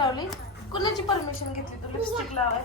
लावली? कुणाची परमिशन घेतली तू लिपस्टिक लावाय?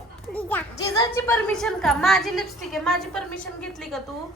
जिजाची परमिशन का? माझी लिपस्टिक आहे, माझी परमिशन घेतली का तू?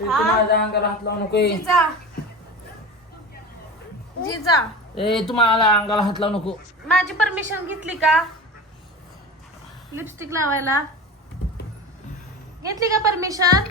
माझ्या अंगाला हात लावू नको. जिजा जिजा तुम्हाला अंगाला हात लावू नको. माझी परमिशन घेतली का लिपस्टिक लावायला? घेतली का permission?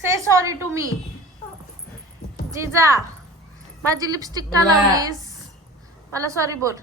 Say sorry to me. जिजा माझी लिपस्टिक का लावलीस? मला सॉरी बोल.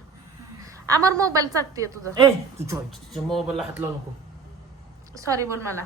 आमर मोबाईल चाकतीये तुझा. तुझ्या मोबाईलला हात लावू नको. सॉरी बोल मला.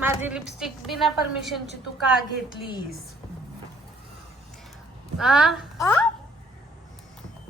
माझी लिपस्टिक बिना परमिशनची तू का घेतलीस?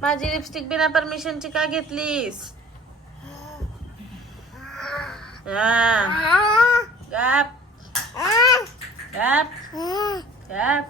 माझी लिपस्टिक बिना परमिशनची का घेतलीस? गप गप गप.